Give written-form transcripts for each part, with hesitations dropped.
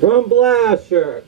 From Blasher,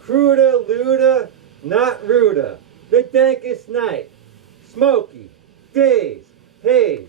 cruder, looter, not ruder, the dankest night, Smokey Daze Haze.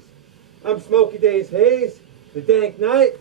I'm Smokey Daze Haze, the dank night,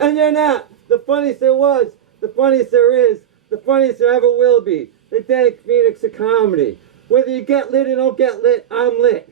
and you're not the funniest there was, the funniest there is, the funniest there ever will be, the dank phoenix of comedy. Whether you get lit or don't get lit, I'm lit.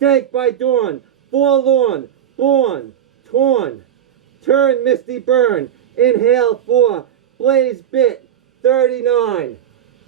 Dank by dawn, forlorn, born, torn, turn, misty burn, inhale for, blaze bit, 39,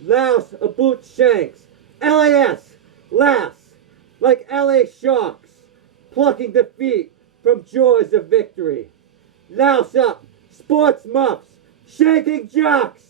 Louse Abut Shanks, LAS, lass, like LA Sharks, plucking defeat from jaws of victory. Louse up, sports muffs, shanking jocks.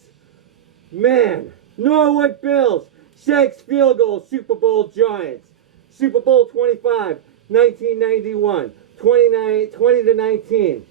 Man, Norwood Bills, Shanks field goal, Super Bowl Giants. Super Bowl 25, 1991, 20-19,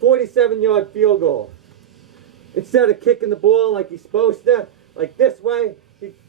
47-yard field goal. Instead of kicking the ball like he's supposed to, like this way,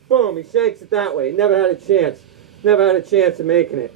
boom, he shanks it that way. He never had a chance. Never had a chance of making it.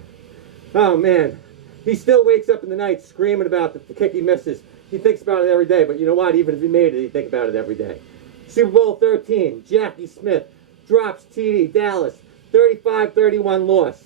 Oh, man. He still wakes up in the night screaming about the kick he misses. He thinks about it every day, but you know what? Even if he made it, he'd think about it every day. Super Bowl 13, Jackie Smith drops TD, Dallas, 35-31 loss.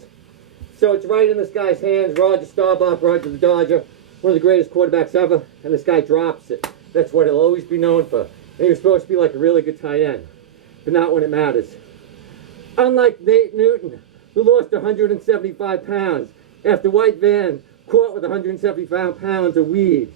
So it's right in this guy's hands. Roger Staubach, Roger the Dodger, one of the greatest quarterbacks ever, and this guy drops it. That's what he'll always be known for. And he was supposed to be like a really good tight end, but not when it matters. Unlike Nate Newton, who lost 175 pounds after White Van caught with 175 pounds of weed.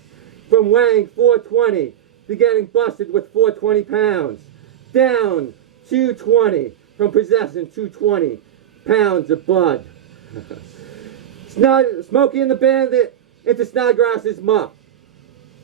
From weighing 420 to getting busted with 420 pounds. Down 220 from possessing 220 pounds of bud. Smokey and the Bandit into Snodgrass's muff.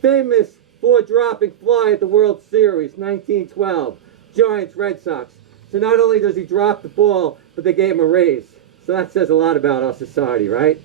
Famous for dropping fly at the World Series, 1912. Giants, Red Sox. So not only does he drop the ball, but they gave him a raise. So that says a lot about our society, right?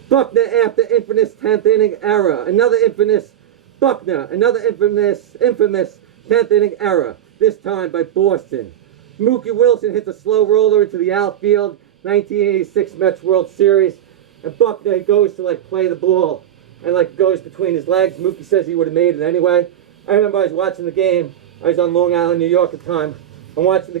Buckner after infamous 10th inning error. Another infamous Buckner. Another infamous 10th inning error. This time by Boston. Mookie Wilson hits a slow roller into the outfield. 1986 Mets World Series. And Buckner goes to like play the ball. And like goes between his legs. Mookie says he would have made it anyway. I remember I was watching the game. I was on Long Island, New York at the time. I'm watching the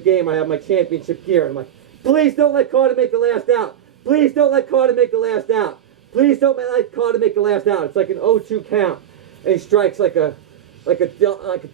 game. I have my championship gear. And I'm like, please don't let Carter make the last out. Please don't let Carter make the last out. Please don't let Carter make the last out. It's like an 0-2 count. And he strikes like a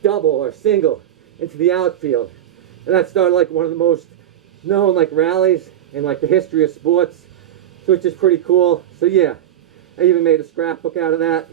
double or a single into the outfield. And that started like one of the most known like rallies in like the history of sports. So it's just pretty cool. So yeah, I even made a scrapbook out of that.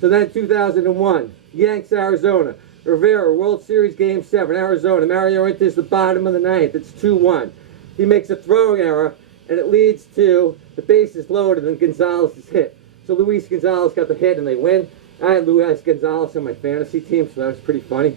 So then 2001, Yanks, Arizona. Rivera, World Series Game 7, Arizona. Mario enters the bottom of the ninth. It's 2-1. He makes a throwing error, and it leads to the bases loaded and Gonzalez is hit. So Luis Gonzalez got the hit, and they win. I had Luis Gonzalez on my fantasy team, so that was pretty funny.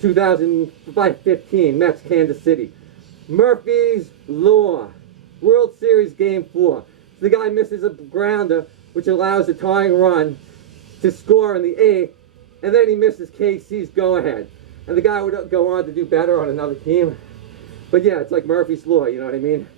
2015, Mets, Kansas City. Murphy's Law, World Series Game 4. So the guy misses a grounder, which allows a tying run to score in the 8th, and then he misses KC's go-ahead. And the guy would go on to do better on another team. But yeah, it's like Murphy's Law, you know what I mean?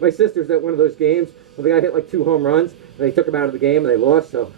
My sister's at one of those games where the guy hit like 2 home runs, and they took him out of the game, and they lost, so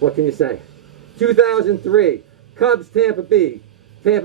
what can you say? 2003, Cubs, Tampa Bay. They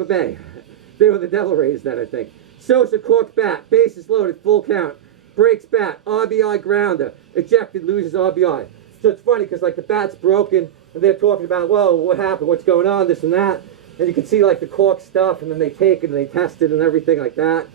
were the Devil Rays then, I think. Sosa corked bat, bases loaded, full count. Breaks bat, RBI grounder. Ejected, loses RBI. So it's funny because like the bat's broken, and they're talking about, whoa, what happened, what's going on, this and that. And you can see like the cork stuff, and then they take it and they test it and everything like that.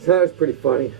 So that was pretty funny.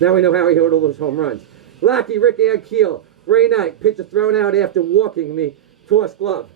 Now we know how he hit all those home runs. Lackey, Rick Ankiel, Ray Knight, pitcher thrown out after walking me, tossed glove.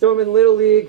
So I'm in Little League.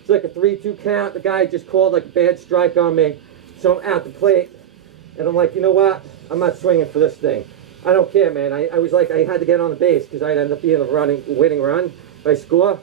It's like a 3-2 count. The guy just called like a bad strike on me. So I'm at the plate. And I'm like, you know what? I'm not swinging for this thing. I don't care, man. I was like, I had to get on the base because I'd end up being a winning run if I score.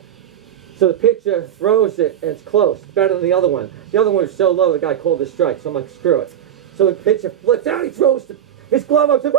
So the pitcher throws it, and it's close. It's better than the other one. The other one was so low, the guy called a strike. So I'm like, screw it. So the pitcher flips out. He throws his glove up. Says,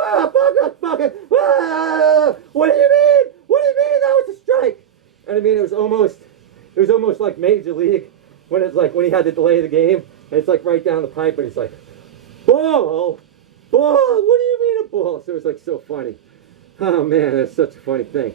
fuck it. What do you mean? What do you mean? That was a strike. And I mean, it was almost like Major League when it's like when he had to delay the game, and it's like right down the pipe, and he's like, ball, what do you mean a ball? So it was like so funny. Oh man, that's such a funny thing.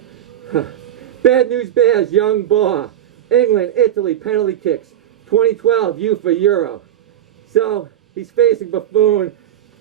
Bad News Bears, Young Bar, England, Italy, penalty kicks, 2012, U for Euro. So he's facing Buffoon,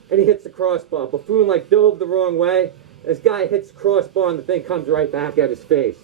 and he hits the crossbar. Buffoon like dove the wrong way. This guy hits the crossbar, and the thing comes right back at his face.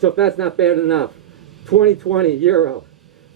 So if that's not bad enough, 2020 Euro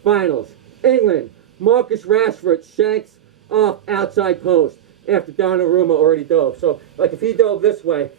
Finals, England, Marcus Rashford shanks off outside post after Donnarumma already dove. So like if he dove this way,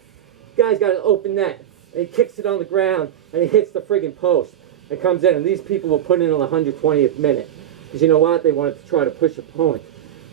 guy's got an open net, and he kicks it on the ground, and he hits the friggin' post and comes in. And these people were put in on the 120th minute. Because you know what? They wanted to try to push opponent.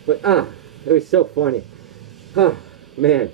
But it was so funny. Man.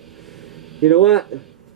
You know what?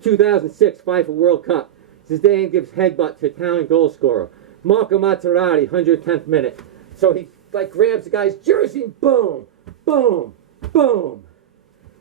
2006 FIFA World Cup. Zidane gives headbutt to Italian goal scorer Marco Materazzi, 110th minute. So he like grabs the guy's jersey and boom, boom, boom.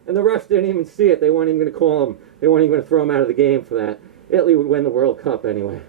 And the refs didn't even see it. They weren't even going to call him. They weren't even going to throw him out of the game for that. Italy would win the World Cup anyway.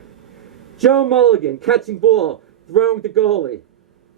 Joe Mulligan, catching ball, throwing to goalie.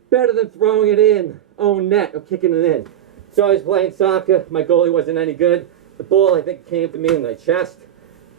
Better than throwing it in own net or kicking it in. So I was playing soccer. My goalie wasn't any good. The ball, I think, came to me in my chest.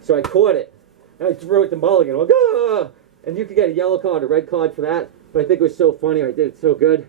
So I caught it. And I threw it to Mulligan. Like, ah! And you could get a yellow card, a red card for that. But I think it was so funny. I did it so good.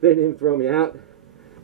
They didn't even throw me out.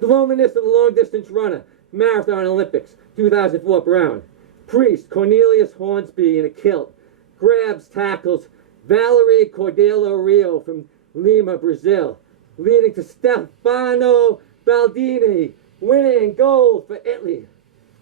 The loneliness of the long-distance runner. Marathon Olympics, 2004 Brown. Priest, Cornelius Hornsby in a kilt. Grabs, tackles Valerie Cordelo Rio from Lima, Brazil. Leading to Stefano Baldini winning gold for Italy.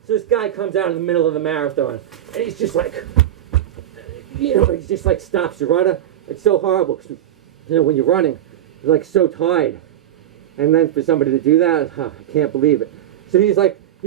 So this guy comes out in the middle of the marathon, and he's just like, he's just like stops the runner. It's so horrible, because, when you're running, you're like so tired. And then for somebody to do that, I can't believe it. So he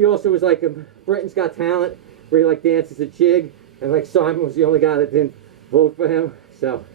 also was like Britain's Got Talent, where he like dances a jig, and like Simon was the only guy that didn't vote for him. So,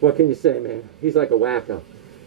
what can you say, man? He's like a wacko.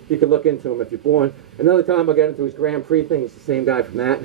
You can look into him if you're born. Another time I'll get into his Grand Prix thing. He's the same guy from that.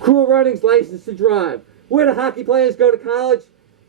Cool Runnings License to Drive. Where do hockey players go to college?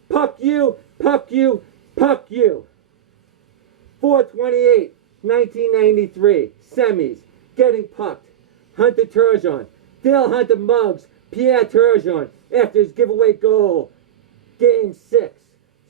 Puck you, puck you, puck you. 4/28, 1993. Semis. Getting pucked. Hunter Turgeon. Dale Hunter mugs Pierre Turgeon after his giveaway goal. Game 6.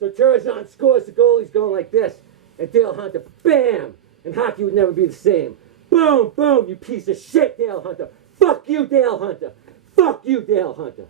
So Turgeon scores the goal. He's going like this. And Dale Hunter, bam! And hockey would never be the same. Boom, boom, you piece of shit, Dale Hunter. Fuck you, Dale Hunter. Fuck you, Dale Hunter.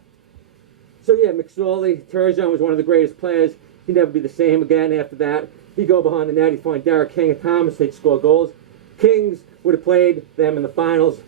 So yeah, McSorley, Turgeon was one of the greatest players. He'd never be the same again after that. He'd go behind the net, he'd find Derek King and Thomas, they'd score goals. Kings would have played them in the finals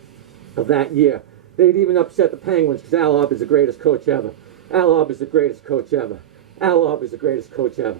of that year. They'd even upset the Penguins because Al Arb is the greatest coach ever. Al Arb is the greatest coach ever. Al Arb is the greatest coach ever.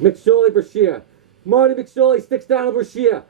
McSorley, Brashear. Marty McSorley sticks down to Brashear.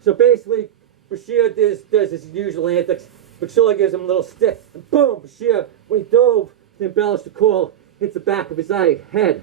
So basically, Brashear does his usual antics. McSorley gives him a little stick, and boom, Brashear, when he dove to embellish the call, hits the back of his head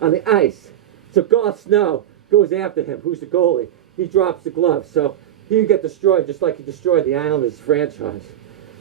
on the ice. So Garth Snow goes after him, who's the goalie. He drops the glove, so he would get destroyed just like he destroyed the Islanders franchise.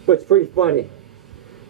But it's pretty funny.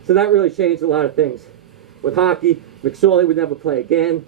So that really changed a lot of things. With hockey, McSorley would never play again.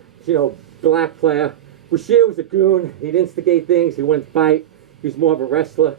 Black player. Brashear was a goon. He'd instigate things. He wouldn't fight. He was more of a wrestler.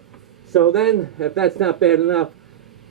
So then, if that's not bad enough,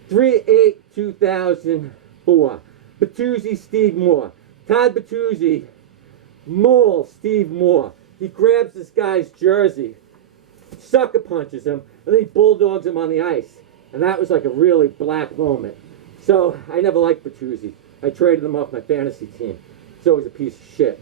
3/8/2004. Bertuzzi, Steve Moore. Todd Bertuzzi mauls Steve Moore. He grabs this guy's jersey, sucker punches him, and then he bulldogs him on the ice. And that was like a really black moment. So I never liked Bertuzzi. I traded him off my fantasy team. So he was a piece of shit.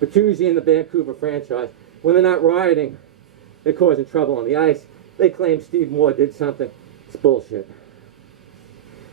Bertuzzi and the Vancouver franchise, when they're not rioting, they're causing trouble on the ice. They claim Steve Moore did something. It's bullshit.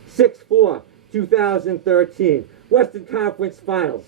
6/4/2013. Western Conference Finals.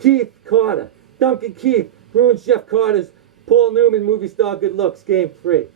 Keith Carter. Duncan Keith ruins Jeff Carter's Paul Newman movie star good looks. Game 3.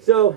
So,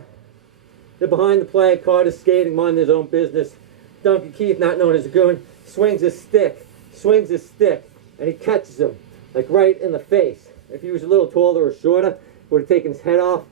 they're behind the play. Carter's skating, minding his own business. Duncan Keith, not known as a goon, swings his stick, and he catches him, like right in the face. If he was a little taller or shorter, would have taken his head off.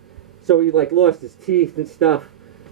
So he like lost his teeth and stuff.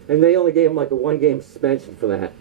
And they only gave him like a 1-game suspension for that.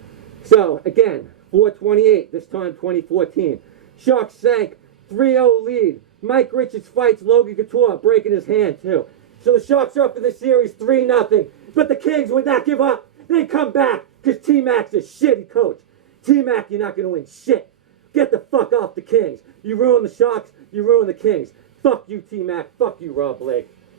So, again, 4/28, this time 2014. Sharks sank, 3-0 lead. Mike Richards fights Logan Couture, breaking his hand too. So the Sharks are up in the series 3-0. But the Kings would not give up. They come back because T-Mac's a shitty coach. T-Mac, you're not going to win shit. Get the fuck off the Kings. You ruin the Sharks, you ruin the Kings. Fuck you, T-Mac. Fuck you, Rob Blake.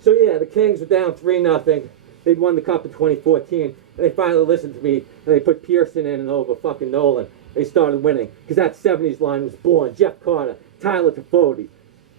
So yeah, the Kings were down 3-0. They'd won the cup in 2014, and they finally listened to me, and they put Pearson in and over fucking Nolan. They started winning, because that 70s line was born. Jeff Carter, Tyler Toffoli,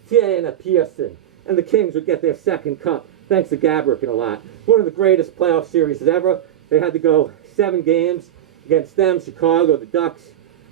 Tiana Pearson, and the Kings would get their second cup, thanks to Gabrick and a lot. One of the greatest playoff series ever. They had to go 7 games against them, Chicago, the Ducks.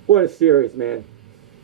What a series, man.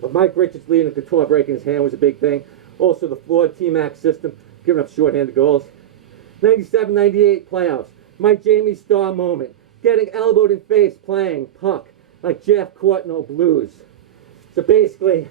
But Mike Richards leading the Couture breaking his hand was a big thing. Also the flawed T-Max system, giving up shorthanded goals. 97-98 playoffs. Mike Jamie star moment. Getting elbowed in face playing puck like Jeff Courtnall Blues. So basically,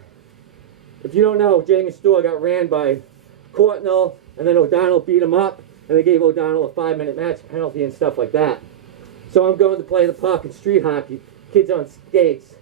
if you don't know, Jamie Storr got ran by Courtnall, and then O'Donnell beat him up, and they gave O'Donnell a 5-minute match penalty and stuff like that. So I'm going to play the puck in street hockey, kids on skates,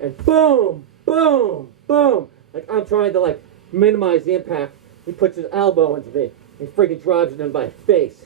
and boom, boom, boom. Like I'm trying to like minimize the impact. He puts his elbow into me, and freaking drives it in my face.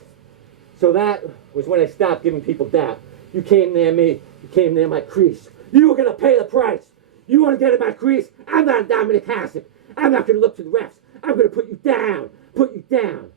So that was when I stopped giving people doubt. You came near me, you came near my crease. You were gonna pay the price. You wanna get in my crease? I'm not Dominic Hasek. I'm not gonna look to the refs. I'm gonna put you down, put you down.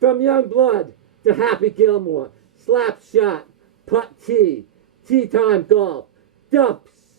From young blood to Happy Gilmore, slap shot, putt tea time golf, duffs,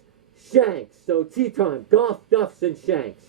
shanks. So tea time, golf, duffs, and shanks.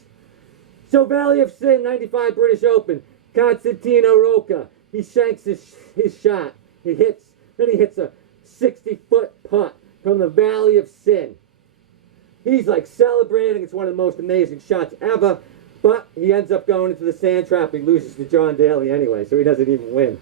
So Valley of Sin, 95 British Open, Constantino Roca. He shanks his shot. He hits a 60-foot putt from the Valley of Sin. He's like celebrating. It's one of the most amazing shots ever. But he ends up going into the sand trap. He loses to John Daly anyway, so he doesn't even win.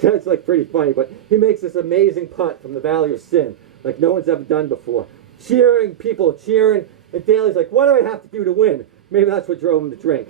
That's like pretty funny. But he makes this amazing putt from the Valley of Sin, like no one's ever done before. Cheering, people cheering. And Daly's like, what do I have to do to win? Maybe that's what drove him to drink.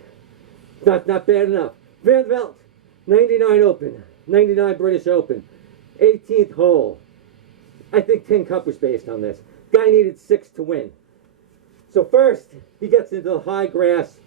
Not bad enough. Van Velt, 99 Open, 99 British Open, 18th hole. I think Tin Cup was based on this. Guy needed 6 to win. So first, he gets into the high grass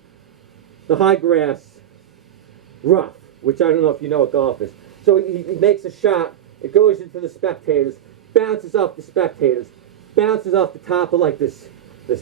rough, which I don't know if you know what golf is. So he makes a shot, it goes into the spectators, bounces off the spectators, bounces off the top of like this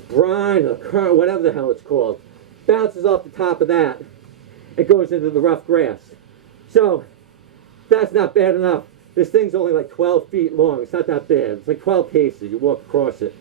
brine or current, whatever the hell it's called, bounces off the top of that, it goes into the rough grass. So that's not bad enough. This thing's only like 12 feet long. It's not that bad. It's like 12 paces. You walk across it,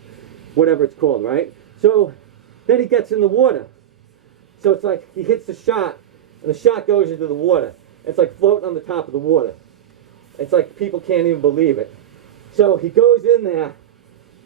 whatever it's called, right? So then he gets in the water. So it's like he hits the shot, and the shot goes into the water. It's like floating on the top of the water. It's like people can't even believe it. So he goes in there,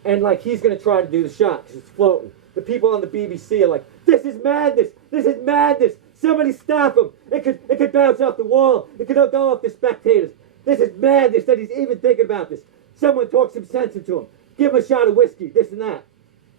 and like he's going to try to do the shot because it's floating. The people on the BBC are like, this is madness! This is madness! Somebody stop him! It could bounce off the wall. It could go off the spectators. This is madness that he's even thinking about this. Someone talk some sense into him. Give him a shot of whiskey, this and that.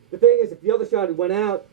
The thing is, if the other shot had went out,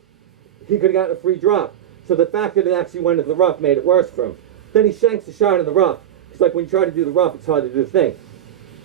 he could have gotten a free drop. So the fact that it actually went into the rough made it worse for him. Then he shanks the shot in the rough. It's like when you try to do the rough, it's hard to do the thing.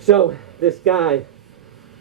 So this guy,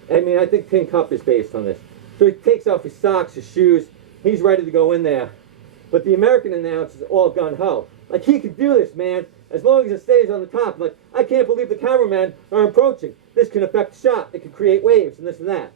I mean, I think Tin Cup is based on this. So he takes off his socks, his shoes. He's ready to go in there. But the American announcer is all gung-ho. Like, he could do this, man, as long as it stays on the top. Like, I can't believe the cameramen are approaching. This can affect the shot. It can create waves and this and that.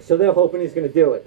So they're hoping he's going to do it.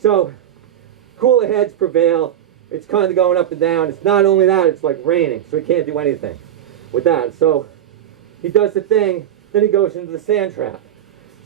So cooler heads prevail. It's kind of going up and down. It's not only that, it's like raining, so he can't do anything with that. So he does the thing, then he goes into the sand trap.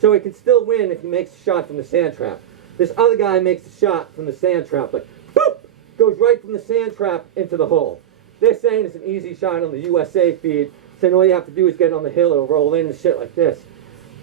So he can still win if he makes a shot from the sand trap. This other guy makes a shot from the sand trap, like, boop, goes right from the sand trap into the hole. They're saying it's an easy shot on the USA feed, saying all you have to do is get on the hill or roll in and shit like this.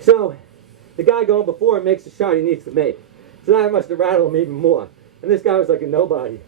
So the guy going before him makes the shot he needs to make. So that must have rattled him even more. And this guy was like a nobody.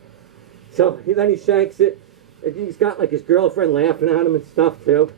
So then he shanks it. He's got like his girlfriend laughing at him and stuff too.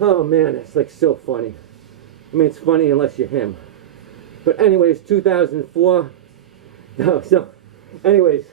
Oh man, it's like so funny. I mean, it's funny unless you're him. But anyways, 2004. No, so anyways,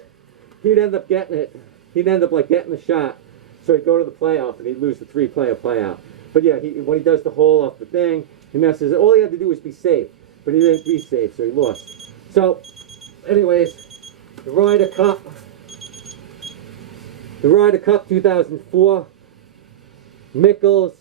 he'd end up getting it. He'd end up like getting the shot. So he'd go to the playoff and he'd lose the 3-player playout. But yeah, when he does the hole off the thing, he messes it. All he had to do was be safe. But he didn't be safe, so he lost. So, anyways, the Ryder Cup. The Ryder Cup 2004. Mickelson,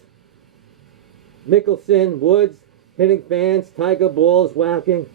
Woods, hitting fans, Tiger balls whacking,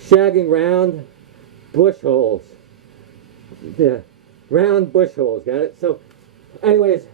shagging round, bush holes. Yeah. round bush holes, got it? So, anyways,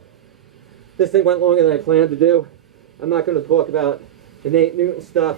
this thing went longer than I planned to do. I'm not going to talk about the Nate Newton stuff.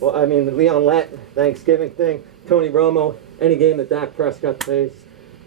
Well, I mean, the Leon Lett Thanksgiving thing, Tony Romo, any game that Dak Prescott plays.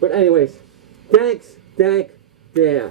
But anyways, thanks, Dank, yeah.